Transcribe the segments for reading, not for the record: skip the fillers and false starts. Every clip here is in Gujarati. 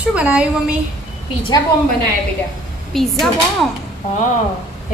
શું બનાવ્યું મમ્મી? पिज्जा बॉम्ब बनाया बेटा। Pizza bomb. हाँ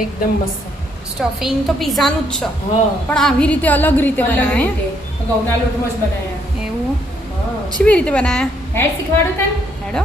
एकदम मस्त। સ્ટફિંગ તો પિઝાનું જ છે, हाँ પણ આવી રીતે અલગ રીતે अलग બનાવે. रीते घઉંના લોટમાં જ બનાયા। એવું હા કેવી રીતે બનાયા? હેડ શીખવાડું તને। હેડો.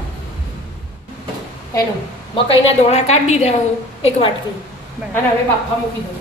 એનું મકાઈના દોણા કાઢી દીધા હું એક વાટકી બરાબર. અને હવે બાફા મૂકી દઉં।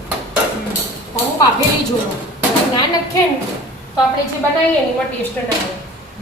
હું બાફેલી જોઉં ના નાખે ને તો આપણે જે બનાવીએ ને એમાં ટેસ્ટ ના આવે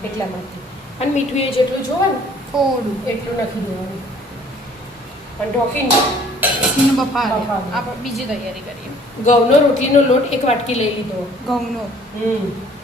એટલા માટે। અને મીઠું એ જેટલું જોવે ને થોડું એટલું નાખી દેવાનું અને ઢોકીને એને બફાવા દે. બફાવા દે. આપણે બીજી તૈયારી કરીએ. ઘઉંનો રોટલીનો લોટ એક વાટકી લઈ લીધો। ઘઉંનો.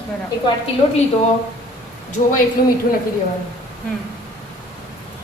બરાબર. એક વાટકી લોટ લીધો, જોવો એટલું મીઠું નાખી દેવાનું।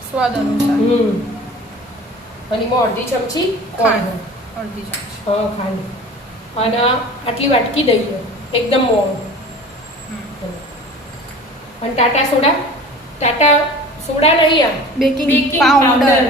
સ્વાદ અનુસાર. અને એમાં અડધી ચમચી ખાંડ. ખાંડ, અડધી ચમચી. ખાંડ અને આટલી વાટકી દહીં એકદમ મોડું અને ટાટા સોડા નહીં, આ બેકિંગ બેકિંગ પાવડર.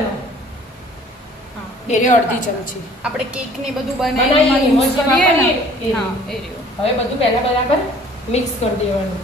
હા. એ અડધી ચમચી આપણે કેક ને બધું બનાવીએ બનાવીને એમાં યુઝ જે કરીએ ને. વાપરીએ એ હા એ રહ્યું. હવે બધું પહેલા બરાબર મિક્સ કરી દેવાનું।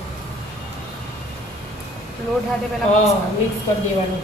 લોટ હાથે પહેલા હા મિક્સ કરી દેવાનું।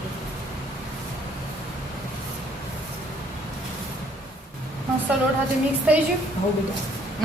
મસ્ત લોટ હાથે મિક્સ થઈ ગયું. હવે બેટા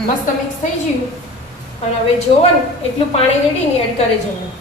મસ્ત મિક્સ થઈ ગયું અને હવે જોવો ને એટલું પાણી રેડીને એડ કરી જવાનું।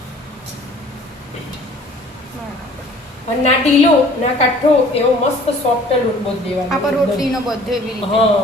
અને ના ઢીલો ના કાઠો એવો મસ્ત સોફ્ટ લોટ બોધ દેવાનો। આપણે રોટલીનો બધો એવી રીતે. હા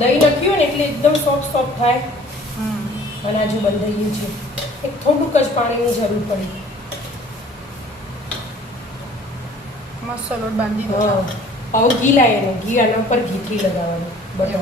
દહીં નાખ્યું ને એટલે એકદમ સોફ્ટ થાય હમ. અને આજુ બંધાઈ ગયું છે। એક થોડુંક જ પાણીની જરૂર પડી। મસ્ત લોટ બાંધી દો. હા હવે ઘી લાવીએ ને ઘી આના ઉપર ઘીથી લગાવવાનું બટર।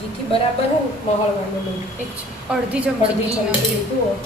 ઘીથી બરાબર હે ને મહળવાનો લોટ। એક અડધી ચમચી અડધી ઘી ચમચી નાખી. લીધું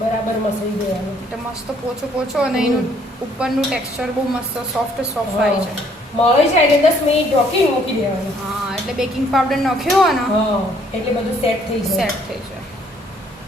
બરાબર મસળી દેવાનું। એટલે મસ્ત પોચો પોચો અને એનું ઉપરનું ટેક્સચર બહુ મસ્ત સોફ્ટ આવી છે. મળી જાય એટલે 10 મિનિટ ઢોકીને મૂકી દેવાનું। હા એટલે બેકિંગ પાવડર નાખ્યો હોય ને હા એટલે બધું સેટ થઈ જાય। સેટ થઈ જાય.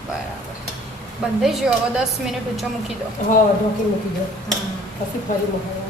બરાબર. બંધાઈ ગયો. હવે 10 મિનિટ ઊંચો મૂકી દો. હા ઢોકી મૂકી દો પછી ફરી મૂકવાનું।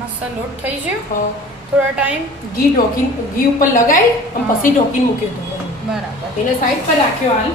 મસ્ત લોટ થઈ ગયો. હા થોડા ટાઈમ. ઘી ઉપર લગાવી અને પછી ઢોકીને મૂકી દો। બરાબર. એને સાઈડ પર રાખ્યો હાલ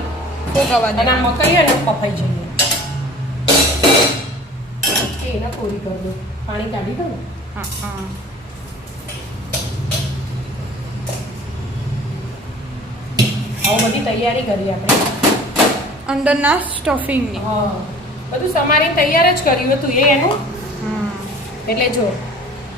ફોગવા અને આ દે. મકાઈ અને પફાઈ જઈએ। એના પૂરી કરી દો, પાણી કાઢી દો ને। હા હા. હવે બધી તૈયારી કરી આપણે। અંદરના સ્ટફિંગની. હા બધું સમારી તૈયાર જ કર્યું હતું એનું। એટલે જો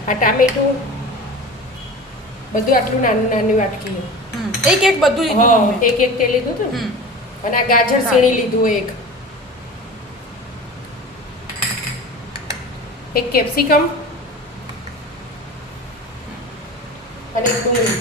આ ટામેટું બધું આટલું નાનું નાનું વાટકી। એક એક બધું લીધું હા મમ્મી. એક તે લીધું હતું ને। હમ. અને આ ગાજર સીણી લીધું એક કેપ્સિકમ અને એક ડુંગળી।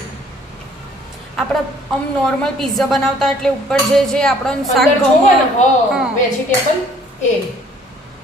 આપણે આમ નોર્મલ પિઝા બનાવતા એટલે ઉપર જે આપણને શાક અંદર જોવો ને ગમે વેજીટેબલ એ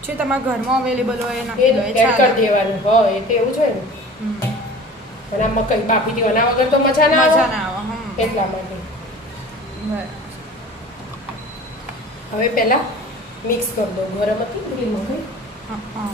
જે તમારા ઘરમાં અવેલેબલ હોય એ નાખી દો. એ એડ કરી ચાલે. દેવાનું। હા એ તો એવું છે ને। હમ. અને આ મકાઈ બાફી દેવાના વગર તો મજા ના મજા આવે ના આવે. હમ. એટલા માટે બરાબર. હવે પહેલા મિક્સ કરી દો। ગરમ હતી એટલે મકાઈ હા હા.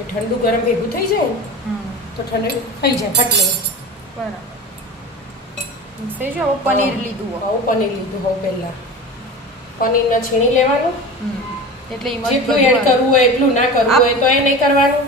એ ઠંડુ ગરમ ભેગું થઈ જાય ને હમ. તો ઠંડુ થઈ જાય ફાટલે। બરાબર. થઈ ગયો. હવે પનીર લીધું હોય. હવે પનીર લીધું હવે પહેલા પનીરને છીણી લેવાનું। એટલે એમાં જેટલું એડ કરવું હોય એટલું, ના કરવું હોય તો એ નહીં કરવાનું।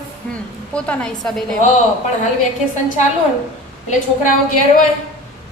પોતાના હિસાબે હા લેવાનું. પણ હાલ વેકેશન ચાલુ હોય ને એટલે છોકરાઓ ઘેર હોય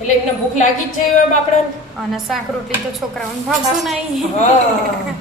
એટલે એમને ભૂખ લાગી જ જાય હોય બાપડાને। અને શાક રોટલી તો છોકરાઓને ભાવતું નહીં. હા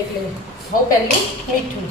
એટલે હવે પહેલું મીઠું।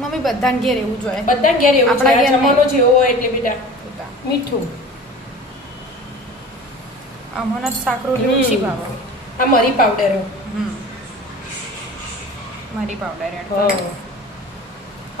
મમ્મી બધાને ઘેર એવું જોઈએ. બધા ઘેર એવું છે, આપણા આ ઘેર નહીં. જમાનો જેવો હોય એટલે બેટા મીઠું। અમને જ શાક રોટલી ઓછી ભાવે. આ મરી પાવડર મરી પાવડર એડ હા કરો.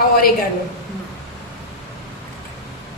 આ ઓરેગાનો,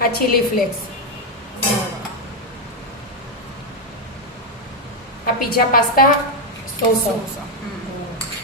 આ ચીલી ફ્લેક્સ, આ પિઝા પાસ્તા સોસ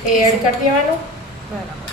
એ એડ કરી દેવાનું। બરાબર.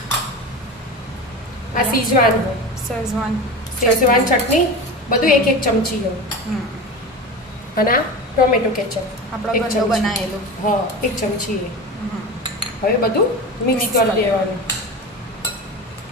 આ સીજવાન શેઝવાન ચટણી બધું એક એક ચમચી લો। અને આ ટોમેટો કેચઅપ આપણો એક ઘરનો ચમચી। બનાવેલું. હા એક ચમચી। હવે બધું મિક્સ કરી દેવાનું।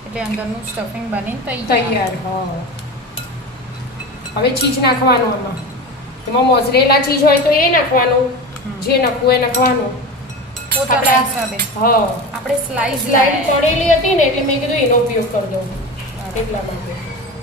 એટલે અંદરનું સ્ટફિંગ બની તૈયાર। હા હવે ચીઝ નાખવાનું આમાં. એમાં મોઝરેલા ચીઝ હોય તો એ નાખવાનું, જે નાખવું એ નાખવાનું. પોતાના હિસાબે. હા, આપણે સ્લાઈસ સ્લાઈડ તળેલી હતી ને એટલે મેં કીધું એનો ઉપયોગ કરી દઉં એટલા માટે.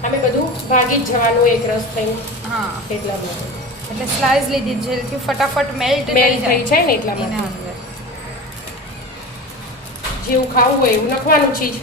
અમે બધું ભાગી જ જવાનું એક રસ થઈને હા, એટલા માટે. એટલે સ્લાઈસ લીધી જેથી ફટાફટ મેલ્ટ મેલ્ટ થઈ જાય ને એટલા એના માટે. અંદર. જેવું ખાવું હોય એવું નાખવાનું ચીજ.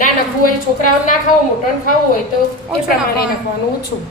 ના નાખવું હોય છોકરાઓ ના ખાવું, મોટાને ખાવું હોય તો એ ઓછું પ્રમાણે નાખવાનું. નાખવાનું ઓછું.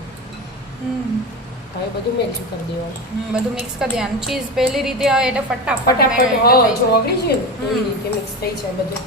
હવે બધું મિક્સ કરી દેવાનું બધું મિક્સ કરી દેવાનું. ચીઝ પહેલી રીતે આવે એટલે ફટાફટ ફટાફટ. melt હા, થઈ જો જાય. ઓગળી છે ને એવી રીતે મિક્સ થઈ જાય બધું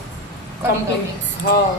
કરી દો complete. mix. હા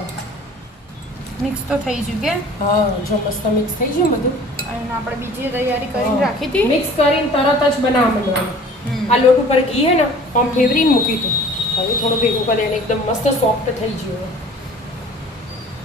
મિક્સ તો થઈ ગયું કે હા, જો મસ્ત મિક્સ થઈ ગયું બધું. અને આપણે બીજી તૈયારી કરીને રાખી હતી. મિક્સ કરીને તરત જ બનાવવા માંડવાનું. હમ. આ લોટ ઉપર ઘી હે ને આમ ફેવરીને મૂકી હતું. હવે થોડું ભેગું કરી અને એકદમ મસ્ત સોફ્ટ થઈ ગયું.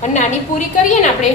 અને નાની પૂરી કરીએ ને આપણે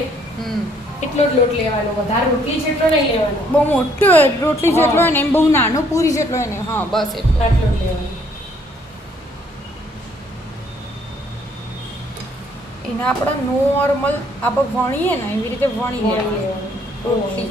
એટલો જ લોટ લેવાનો, વધારે રોટલી જેટલો નહીં લેવાનો. બહુ મોટો હોય રોટલી જેટલો હા. હોય ને એમ બહુ નાનો પૂરી જેટલો હોય ને હા બસ એટલો. આટલો જ લેવાનો. એને આપણે નોર્મલ આપણે વણીએ ને એવી રીતે વણી વણી લેવાનું. લેવાનો. રોટલી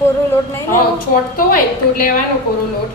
કોરો લોટ નહીં હા, લેવો. ચોટતો હોય તો લેવાનો કોરો લોટ.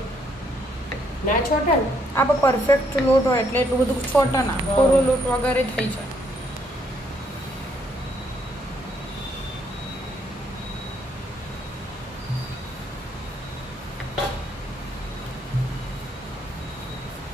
ના ચોટે ને આપણે પરફેક્ટ લોટ હોય એટલે એટલું બધું છોટે ના. હા. કોરો લોટ વગેરે થઈ જાય.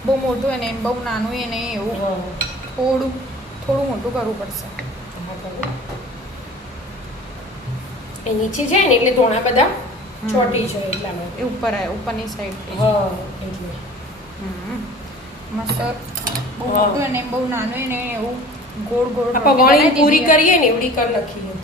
બહુ મોટું હોય ને એમ બહુ નાનું હોય ને એવું હા. થોડું થોડું મોટું કરવું પડશે. હા, કરો. એ નીચે જાય ને એટલે ધોણા બધા ચોટી જાય એટલા માટે. એ ઉપર આવે ઉપરની સાઈડ. હા, એટલે મસ્ત બહુ હા. મોટું હોય ને એમ બહુ નાનું હોય ને એવું ગોળ ગોળ આપણે રોટી વણી બનાવી પૂરી દીધી. કરીએ ને એવડી કરી નાખીએ.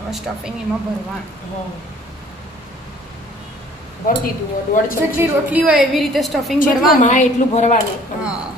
હવે સ્ટફિંગ એમાં ભરવાનું. હા, ભરી દીધું હોય, દોઢ ચમચી જેટલી રોટલી હોય એવી રીતે સ્ટફિંગ જેટલું ભરવાનું. માં એટલું ભરવાનું. હા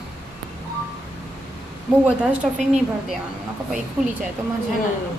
બહુ વધારે સ્ટફિંગ નહીં ભરી દેવાનું નકર પછી ખુલી જાય તો મજા ના આવે.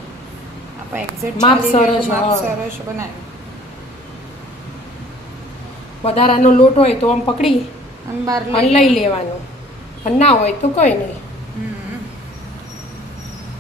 આપણે એક્ઝેક્ટ માપ સરસ, માપ હા. સરસ બનાવ્યું. વધારાનો લોટ હોય તો આમ પકડી અને બહાર અને લઈ લેવાનો, અને ના હોય તો કઈ નહીં.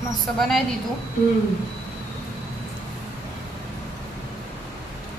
મસ્ત બનાવી દીધું.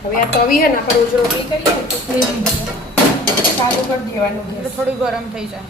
હવે આ તવી હે ને આપણે રોજ રોટલી કરીએ ને તો ચાલુ કરી દેવાનું એટલે ગેસ. થોડું ગરમ થઈ જાય.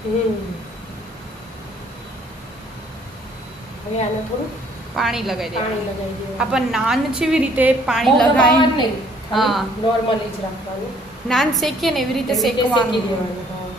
હવે આને થોડું પાણી લગાવી પાણી દેવાનું. લગાવી દેવાનું. આપણે નાન જેવી રીતે પાણી બહુ દબાવવાનું લગાવી નહીં, હા. નોર્મલી જ રાખવાનું. નાન શેકીએ ને એવી રીતે એવી રીતે શેકી શેકવાનું. દેવાનું. હા.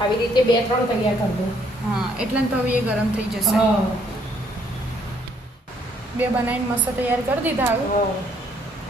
આવી રીતે 2-3 તૈયાર કરી દો. હા એટલે તો હવે એ ગરમ થઈ જશે. હા. બે બનાવીને મસ્ત તૈયાર કરી દીધા હવે. હા.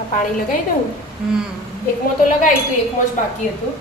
આ પાણી લગાવી દઉં. હમ એકમાં તો લગાવી હતું, એકમાં જ બાકી હતું.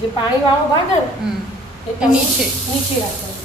જે પાણી વાળો ભાગ હે ને હમ એ એ તમે નીચે. નીચે રાખવાનું.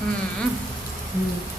હમ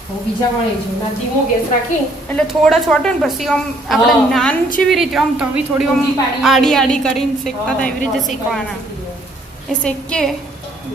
હવે બીજા વાળી છે ના ધીમો ગેસ રાખી એટલે થોડા છોટે ને પછી આમ આપણે હા. નાન જેવી રીતે આમ તવી થોડી આમ ઊંધી પાડીને. આડી આડી કરીને શેકતા હતા એવી રીતે હા, શેકવાના. શેકી દેવાનું. એ શેકીએ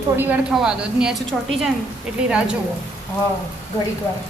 થોડી વાર થવા દો નીચે ચોટી જાય ને એટલી રાહ જોવો. હા, ઘડીક વાર.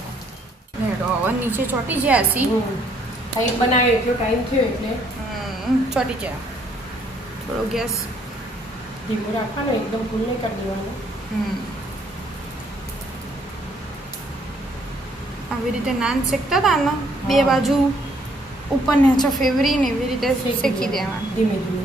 હેડો હવે નીચે ચોટી જાય હસી. આ એક બનાવે એટલો ટાઈમ થયો એટલે ચોટી જાય. થોડો ગેસ ધીમો રાખવાનો, એકદમ ફૂલ નહીં કરી દેવાનો. આવી રીતે નાન શેકતા હતા ને બે હા. બાજુ ઉપર નીચે ફેવરીને એવી રીતે શેકી દેવાનું. ધીમે ધીમે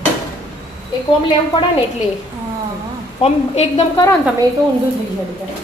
એક ઓમ લેવું પડે ને એટલે હા ઓમ એકદમ કરો ને તમે તો ઊંધું થઈ જાય બધા.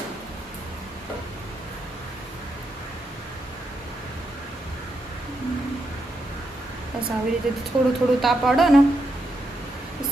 બસ આવી રીતે થોડું થોડું તાપ પાડો ને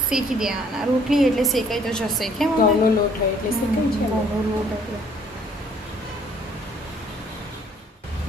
શેકી દેવાના. રોટલી એટલે શેકાઈ તો જશે કેમ ઘઉંનો લોટ હોય એટલે શેકાય છે ને. ઘઉંનો લોટ એટલે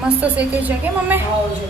મસ્ત શેકાઈ છે કે મમ્મી? આવો જો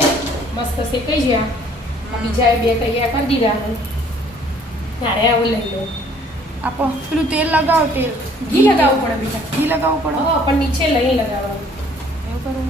મસ્ત શેકાઈ ગયા. બીજા એ બે તૈયાર કરી દીધા ને ત્યારે આવું લઈ લો. આપો પેલું તેલ લગાવો. તેલ ઘી લગાવવું પડે બીજા. ઘી લગાવવું પડે. હા, પણ નીચે લઈ લગાવવાનું. એવું કરવું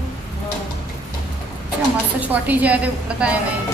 કે મસ્ત છોટી જાય તો બતાવે નહીં.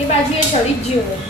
એ બાજુ એ ચડી જ ગયો હોય.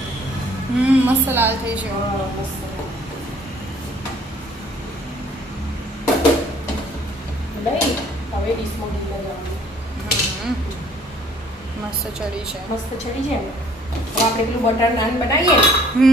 મસ્ત લાલ થઈ છે. હા, મસ્ત. લઈ હવે ડીશમાં ઘી લગાવવાનું. મસ્ત ચડી છે. મસ્ત ચડી જાય ને. હવે આપણે પેલું બટર નાન બનાવીએ ને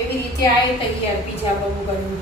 એવી રીતે આ એ તૈયાર પીઝા બહુ ગરમ.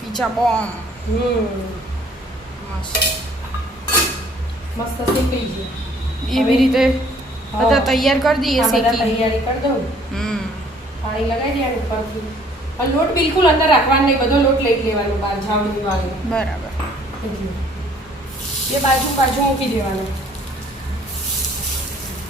Pizza bomb. મસ્ત મસ્ત શેકાઈ ગયું. એવી રીતે બધા તૈયાર કરી દઈએ આ બધા શેકી. તૈયારી કરી દઉં. હમ પાણી લગાવી દેવાનું ઉપરથી. અને લોટ બિલકુલ અંદર રાખવાનો નહીં, બધો લોટ લઈ લેવાનો બહાર જાવડી વાળો. બરાબર. એ બાજુ મૂકી દેવાનું.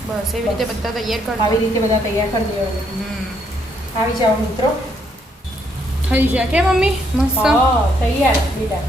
બસ એવી રીતે બધા તૈયાર કરી આવી દો. રીતે બધા તૈયાર કરી દેવાનું. હમ આવી જાઓ મિત્રો. થઈ જાય કે મમ્મી મસ્ત. હા તૈયાર બેટા.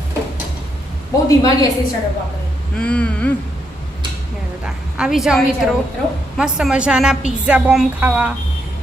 બહુ ધીમા ગેસે ચડવો આપણે. હમ આવી જાઓ આવી જાઓ મિત્રો મિત્રો. મસ્ત મજાના પિઝા બોમ્બ ખાવા.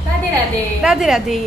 રાધે રાધે. રાધે રાધે.